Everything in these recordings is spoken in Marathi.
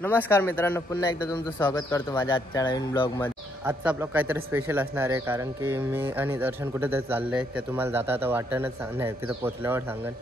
नमस्कार मित्रांनो, पुन्हा एकदा तुमचं स्वागत करतो माझ्या आजच्या नवीन ब्लॉगमध्ये। आजचा ब्लॉग काहीतरी स्पेशल असणार आहे, कारण की मी आणि दर्शन कुठेतरी चालले आहे। ते तुम्हाला जाता आता वाटणच नाही, तिथं पोचल्यावर सांगेन।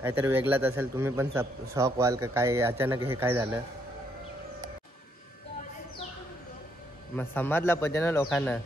काहीतरी वेगळाच असेल, तुम्ही पण शॉक व्हाल का काय अचानक हे काय झालं। मग समजला पाहिजे ना लोकांना।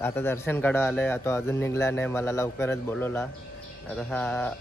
आता दर्शन कडं आलं, तो अजून निघला नाही, मला लवकरच बोलवला। तसा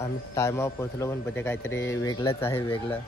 आम्ही टायमावर पोचलो, पण पाहिजे काहीतरी वेगळंच आहे वेगळं।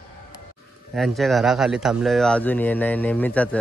यांच्या घराखाली थांबलो, अजून ये नाही, नेहमीचाच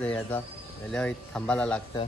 आहे याचा, थांबायला लागतं।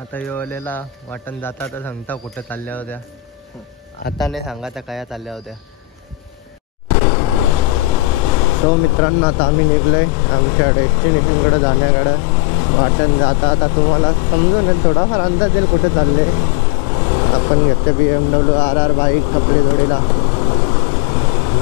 आता येवलेला वाटण जाता तर सांगता कुठे चालल्या होत्या, आता नाही सांगा त्या काय चालल्या होत्या। सो मित्रांनो, आता आम्ही निघलोय आमच्या डेस्टिनेशनकडे जाण्याकडं। वाटण जाता आता तुम्हाला समजून थोडाफार अंदाज येईल कुठे चालले। आपण घेतलं BMW RR बाईक कपडे जोडीला,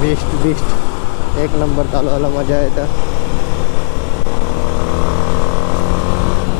बीस्ट एक नंबर चालवायला मजा येतं।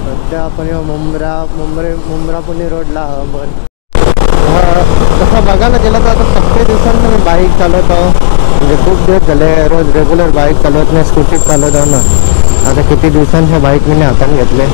सध्या आपण मुंब्रा पुणे रोडला पण तसं बघायला गेलं तर आता 7 दिवसांनी मी बाईक चालवतो। म्हणजे खूप दिवस झाले रोज रेग्युलर बाईक चालवत नाही, स्कूटी चालवतो ना। आता किती दिवसांच्या बाईक मी हातात घेतले।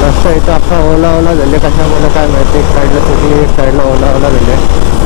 रस्ता इथं अख्खा ओला झाले, कशामुळे काय माहिती। एक साईडला सुटली, एक साईडला ओला झाले।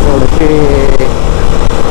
थोडीशी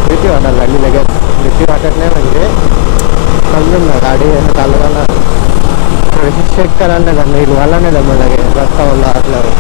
भीती वाटायला लागली लगेच। भीती वाटत नाही म्हणजे समजून ना, गाडी असं चालवायला थोडीशी चेक करायला नाही जमलं, हिरवायला नाही जमलं लगे रस्ता ओला असल्यावर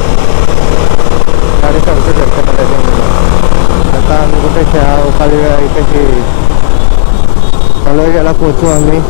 गाडी समजू शकते मला त्याच्यामुळे। आता आम्ही कुठे खेळावं खाली वेळा इकडची कॉलेजाला पोचू आम्ही।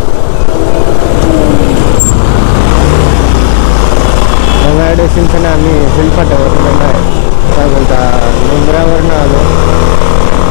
नव्या डेस्टिनेशन आम्ही हिलपाट्यावरून काय बोलता मुंब्र्यावरनं आलो,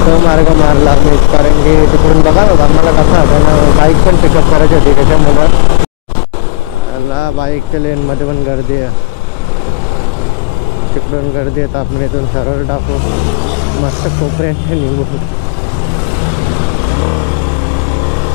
तो मार्ग मारला आम्ही, कारण की तिकडून बघा होता आम्हाला कसा होता ना, बाईक पण पिकअप करायची होती त्याच्यामुळं। त्याला बाईकच्या लेनमध्ये पण गर्दी आहे, तिकडून गर्दी आहे, तर आपण इथून सरळ टाकू मस्त कोपऱ्याने निघू।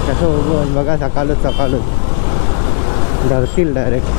कसं उभं बघा, सकाळच धरतील डायरेक्ट।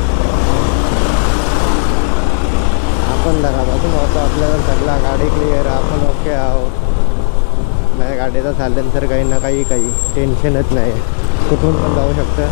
आपण घरापासून होतो, आपल्याला सगळा गाडी क्लिअर, आपण ओके आहोत। नाही गाडीचा झाल्यानंतर काही ना काही टेन्शनच नाही, कुठून पण जाऊ शकतं।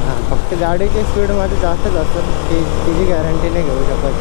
हां, फक्त गाडीची स्पीडमध्ये जास्तच असतं, तिची गॅरंटी नाही घेऊ शकत।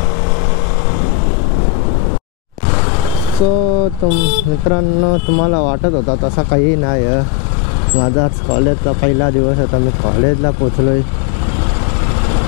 सो मित्रांनो, तुम्हाला वाटत होता तसा काही नाही आहे। माझा आज कॉलेजचा पहिला दिवस होता, मी कॉलेजला पोचलो आहे।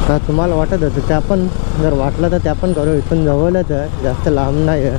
तर तुम्हाला वाटत होतं त्या पण जर वाटलं तर त्या पण करू, इथून जवळच आहे, जास्त लांब नाही आहे।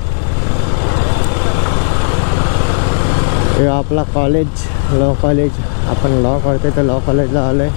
हे आपला कॉलेज लॉ कॉलेज, आपण लॉ करते तर लॉ कॉलेजला आलो आहे,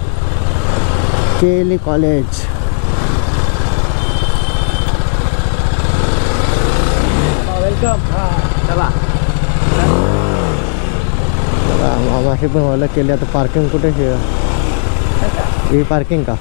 केली कॉलेज। चला मामाशी पण ओळख केली। आता पार्किंग कुठे ही पार्किंग का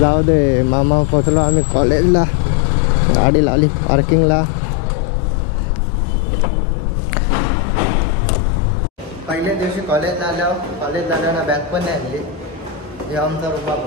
जाऊ दे, मामा पोचलो आम्ही कॉलेजला, गाडी लावली पार्किंगला। पहिल्या दिवशी कॉलेज झाल्यावर ना बॅग पण नाही आणली, हे आमचा रुबाब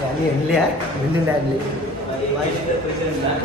गाडी आणली आहे, नाही आणली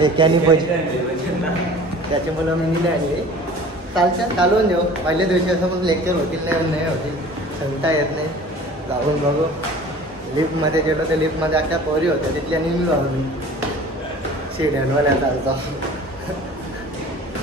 एकाने पैसे त्याच्यामुळं मी नाही आणली। चालवून देऊ, पहिल्या दिवशी असं पण लेक्चर होतील नाही होतील सांगता येत नाही, जाऊन बघू। लिफ्टमध्ये गेलो तर लिफ्टमध्ये अख्ख्या पोरी होत्या, तिथल्या नेहमी बाजून सीट हँडवाल्या चालतो,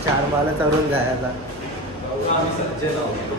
4 माला चढून जायचा।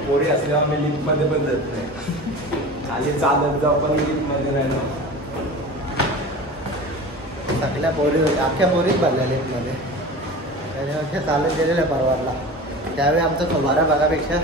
पोरी असल्यावर आम्ही लिफ्टमध्ये पण जात नाही, खाली चालत जाऊ पण लिफ्टमध्ये राहिलो। सगळ्या पोरी होत्या, अख्ख्या पोरीच भरल्या लिफ्टमध्ये, त्याच्यापेक्षा चालत गेलेल्या परवाडला। त्यावेळी आमचं खबारा बघापेक्षा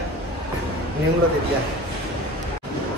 निघलो तिथल्या।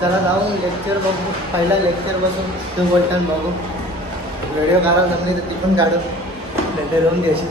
चला जाऊन लेक्चर बघू, पहिला लेक्चर बसून तू बोलताना बघू, व्हिडिओ काढायला जमली तर ती पण काढू, नंतर येऊन द्यायची।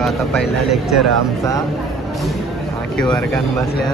आता पहिला लेक्चर आमचा, आखी वर्गान बसल्या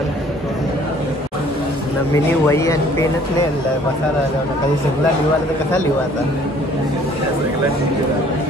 न, मिनी वही आणि पेनच नाही आणलं, बसायला आलं ना, काही सगळा लिवायला तर कसा लिवायचा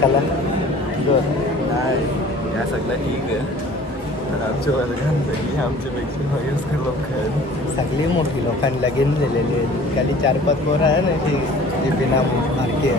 कला या सगळं ठीक आहे। आमच्या वर्गात आमच्यापेक्षा वयस्कर लोक आहेत, सगळी मोठी लोकांना गेलेली आहेत, खाली 4-5 पोरं आहे ना ती बिना मार्की आहे।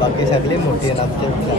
बाकी सगळी मोठी आहे आमच्यापेक्षा.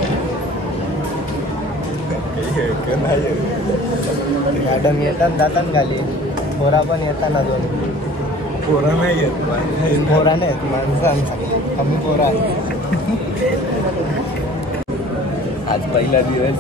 मॅडम येतात जातात खाली, पोरा पण येतात अजून. पोरा नाही येत, पोरा नाहीत माणसं कमी पोरा आहेत. आज पहिला दिवस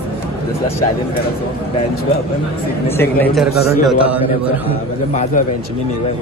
जसला शालेन करायचो बेंचवर आपण सिग्नेचर करून ठेवतो आम्ही बरोबर. म्हणजे माझा बेंच मी निघाल.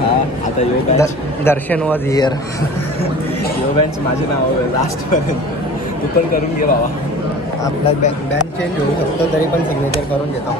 हा आता yo bench Darshan was here. Yo bench माझे नाव लास्टपर्यंत तू पण करून घे बाबा. आपला बँक चेंज होऊ शकतो तरी पण सिग्नेचर करून घेतो.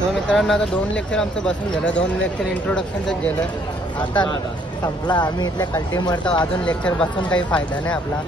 तर मित्रांनो आता 2 लेक्चर आमचं बसून झालं. 2 लेक्चर इंट्रोडक्शनच गेलं. आता संपला. आम्ही इथल्या कल्टीमरतो. अजून लेक्चर बसून काही फायदा नाही आपला.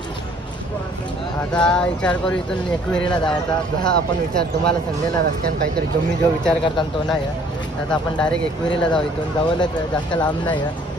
आता विचार करू इथून एकविरीला जायचा. जसा आपण विचार तुम्हाला सांगलेला रस्त्यानं काहीतरी तुम्ही जो विचार करता तो नाही आहे. आता आपण डायरेक्ट एकविरीला जाऊ. इथून जवळच जास्त लांब नाही आहे.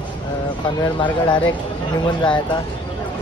पनवेल मार्ग डायरेक्ट निघून जायचा.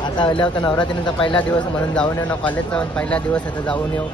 आता आल्या होता नवरात्रीचा पहिला दिवस म्हणून जाऊन येऊ ना. कॉलेजचा पण पहिला दिवस आहे तर जाऊन येऊ.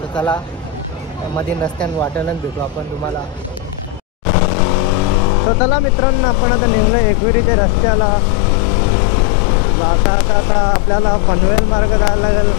तर चला मध्ये नसत्यानं वाटेलच भेटू आपण तुम्हाला. तर चला मित्रांनो आपण आता निघलो एकविरीच्या रस्त्याला. आता आपल्याला पनवेल मार्ग जायला लागेल.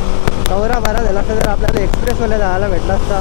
11-12 झाला असता जर आपल्याला एक्सप्रेसवाला जायला भेटला असता.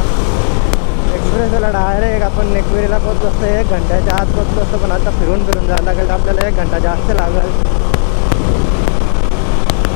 एक्सप्रेसवाला डायरेक्ट आपण एकविरीला पोहोचलो असतो 1 घंट्याच्या आत पोहोचलो असतो. पण आता फिरून जायला लागेल तर आपल्याला 1 घंटा जास्त लागेल.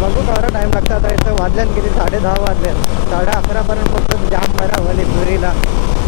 बघू केवढा टाईम लागतो. आता इथं वाजल्यान किती 10:30 वाजले. 11:30पर्यंत पोहोचतो. जाम बरा होईल एकविरीला.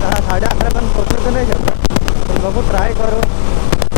11:30पर्यंत पोहोचू तर नाही शकत पण बघू ट्राय करू.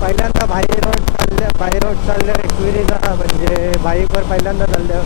पहिल्यांदा बाई रोड चालले एकविरीला म्हणजे बाईकवर पहिल्यांदा चाललं.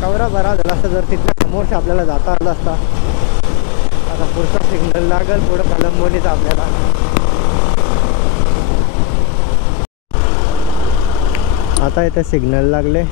केवढा बरा झाला असता जर तिथल्या समोरच्या आपल्याला जाता आलं असता. आता पुढचा सिग्नल लागेल पुढं कलंबोलीचा आपल्याला. आता इथे सिग्नल लागले.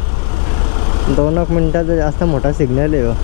2-1 मिनटाचा जास्त मोठा सिग्नल आहे.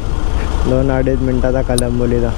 2-2.5 मिनटाचा कलंबोलीचा.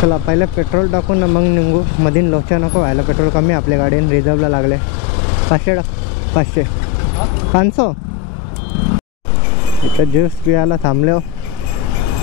चला पहिले पेट्रोल टाकून मग निघू. मधीन लोचा नको व्हायला. पेट्रोल कमी आपल्या गाडीने रिझर्वला लागले. 500 500. इथं ज्यूस पियाला थांबलो.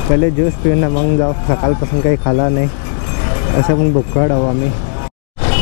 पहिले ज्यूस पिऊन मग जाऊ. सकाळपासून काही खाला नाही असं मग भुक्कड हवं आम्ही.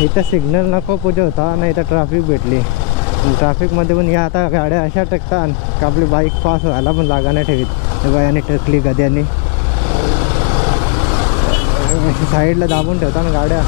इथं सिग्नल नको पूजा होता ना. इथं ट्रॅफिक भेटली. ट्रॅफिकमध्ये पण या आता गाड्या अशा टकतात का आपली बाईक पास व्हायला पण जागा नाही ठेवीत. बायाने टकली गद्याने साईडला दाबून ठेवता ना गाड्या.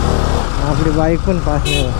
आपली बाईक पण पास नाही होत.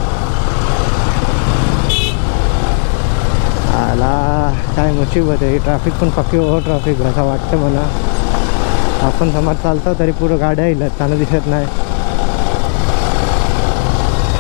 आला काय मुसीबत आहे. ट्रॅफिक पण पक्की हो ट्रॅफिक असं वाटतं मला. आपण समोर चालतो तरी पुढं गाड्या येईल त्यांना दिसत नाही.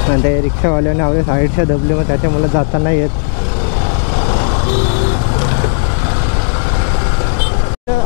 आणि ते रिक्षावाल्याने आवडे साईडच्या दबले मग त्याच्यामुळे जाता नाही येत.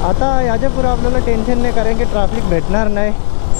आता याच्या पुढे आपल्याला टेन्शन नाही कारण की ट्रॅफिक भेटणार नाही.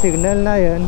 सिग्नल नाही आहे.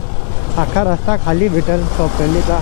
अख्खा रस्ता खाली भेटेल चौपल्लीचा.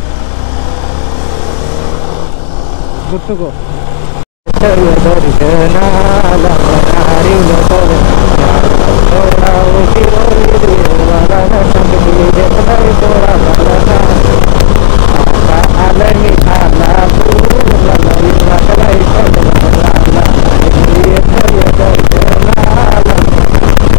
Good to go.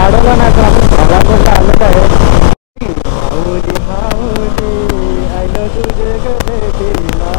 अडवलं नाही तर आपण भागापूरला आलं आहे. माऊली माऊली आयलं तुझे गदेला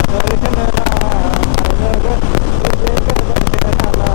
दर्शनाला तुझे गदर्शनाला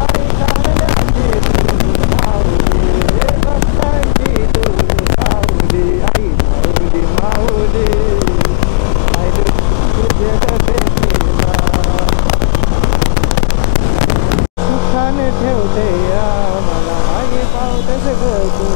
आई चांगल्याची तू माऊली भक्तांची तू माऊली आई माऊली माऊली आयलं तुझे गदेला सुखाने ठेवते मला आई पावते सगळं तू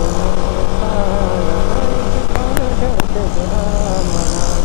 ठेवते मला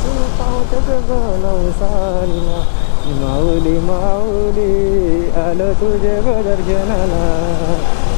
तू पावते सगळं नवसारीला. माऊली माऊली आलं तुझे दर्शनाला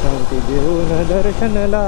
सांगते जेवून दर्शनाला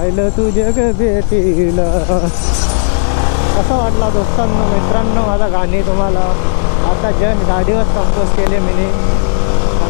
आलं तुझे भेटीला. कसा वाटला दोस्तांनो मित्रांनो माझा गाणी तुम्हाला. आता जस्ट गाडीवर कंपोज केले मी.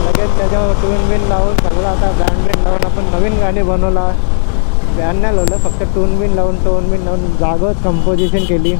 लगेच त्याच्यावर टून बिन लावून सगळं आता बँड बिन लावून आपण नवीन गाणी बनवला. बँड नाही लावलं फक्त टून बिन लावून जागोच कंपोजिशन केली.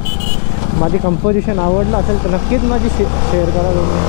माझी कंपोजिशन आवडलं असेल तर नक्कीच माझी शेअर करा तुम्ही.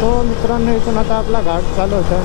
तो मित्रांनो इथून आता आपला घाट चालू होता.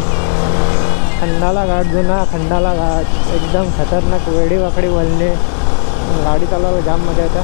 खंडाला घाट, जुना खंडाला घाट. एकदम खतरनाक वेडी वाकडी वळणे. गाडी चालवायला जाम मजा येते.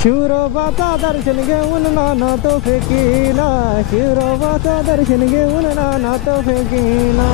शिवरोबाचा दर्शन घेऊन नाना तो फेकीला. शिवरोबाचा दर्शन घेऊन नाना तो फेकीला.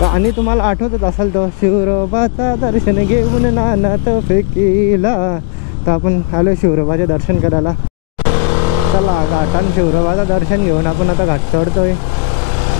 गाणी तुम्हाला आठवतच असेल तो. शिवरोबाचा दर्शन घेऊन नाना तो फेकीला. तर आपण आलो शिवरोबाचे दर्शन करायला. चला घाटान शिवरोबाचं दर्शन घेऊन आपण आता घाट चढतोय.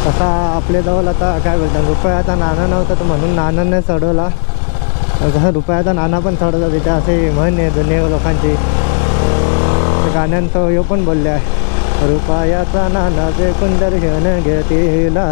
तसा आपल्याजवळ आता काय बोलतात रुपयाचा नाणा नव्हता तर म्हणून नानाने चढवला. कसं रुपयाचा नाणा पण चढवला तिथे असे म्हण आहे जुने लोकांची. गाण्यांचं हे पण बोलले आहे रुपयाचा नाना फेकून दर्शन घेतला.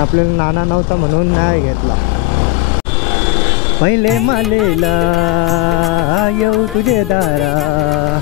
आपल्याला नाना नव्हता म्हणून नाही घेतला. पहिले मालेला येऊ तुझे दारा.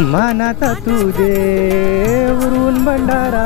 मानाचा तुझे उरून भंडारा.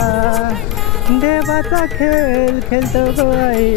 देवाचा खेळ खेळतो गो आई.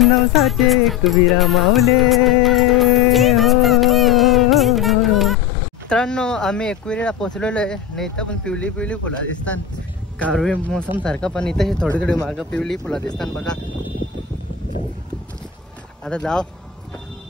नवसाचे कबीरा माऊले हो. मित्रांनो आम्ही एकविरीला पोचलेलो आहे. नाही तर पण पिवली पिवली फुलं दिसतात. कारवे मोसम सारखा पण इथे थोडी थोडी मागं पिवली फुलं दिसतात बघा. आता जाओ.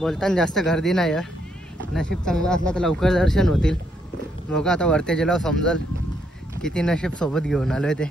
बोलताना जास्त गर्दी नाही आहे. नशीब चांगलं असलं तर लवकर दर्शन होतील. बघा आता वरती गेल्यावर समजल किती नशीब सोबत घेऊन आलोय ते.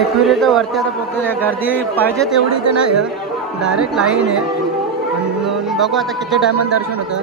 एकविरीच्या वरती आता पोहोचले. गर्दी पाहिजे तेवढी ते नाही डायरेक्ट लाईन आहे. आणि बघू आता किती टायमात दर्शन होतं.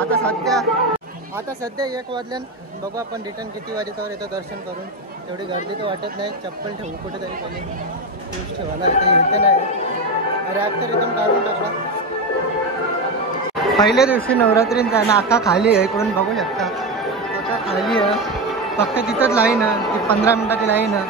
आता सध्या 1 वाजल्यान. बघू आपण रिटर्न किती वाजेच्यावर येतो दर्शन करून. तेवढी गर्दी तर वाटत नाही. चप्पल ठेवू कुठेतरी पहिले. शूज ठेवायला इथे नाही. रॅप तर इथून काढून टाकला. पहिल्या दिवशी नवरात्रींचा नाका खाली आहे. इकडून बघू शकता नाका खाली आहे. फक्त तिथंच लाईन आहे. ती 15 मिनिटाची लाईन आहे.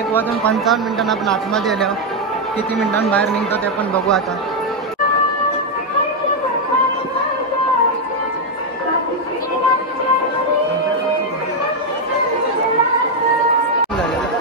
1 वाजून 55 मिनिटांना आपण आतमध्ये आल्यावर किती मिनिटांनी बाहेर निघतो ते पण बघू आता.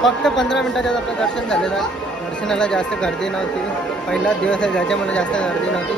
फक्त 15 मिनिटाच्यात आपलं दर्शन झालेलं आहे. दर्शनाला जास्त गर्दी नव्हती. पहिलाच दिवस आहे ज्याच्यामुळे जास्त गर्दी नव्हती.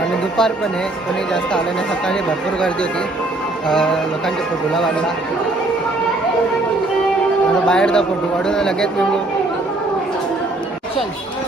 आणि दुपार पण आहे. कोणी जास्त आलं नाही. सकाळी भरपूर गर्दी होती. लोकांच्या फोटोला वाढला. आता बाहेर जा फोटो काढून लगेच निघू.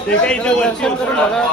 दर्शन करून बघा.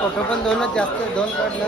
फोटो पण 2च जास्त 2 काढलं.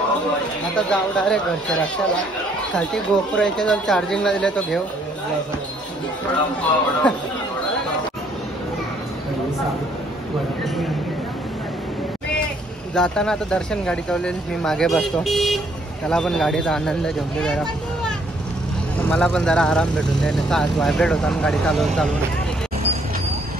आता जाऊ डायरेक्ट घरच्या रस्त्याला. खालती गोप्रो याच्या जर चार्जिंगला दिले तो घेऊ. जाताना आता दर्शन गाडी चालवली. मी मागे बसतो. त्याला पण गाडीचा आनंद घेऊन दे जरा. मला पण जरा आराम भेटून दे. आज व्हायब्रेट होता ना गाडी चालवून.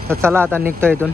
तर चला आता निघतो इथून.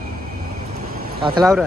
आतलावर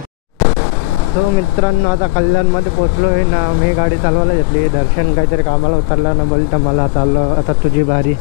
तो मित्रांनो आता कल्याणमध्ये पोचलो आहे ना. मी गाडी चालवायला घेतली. दर्शन काहीतरी कामाला उतरला ना बोलता मला चाललो आता तुझी बारी.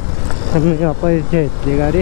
मी वापस घेतली गाडी.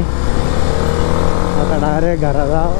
आता डायरेक्ट घरा जाऊ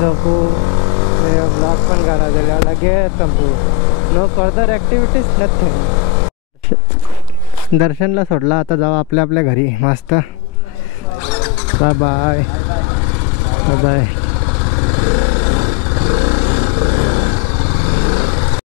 झोपू. ब्लॉग पण घरा गेल्या लगेच संपू. No further activities nothing. दर्शनला सोडला. आता जाऊ आपल्या घरी मस्त. Bye bye bye.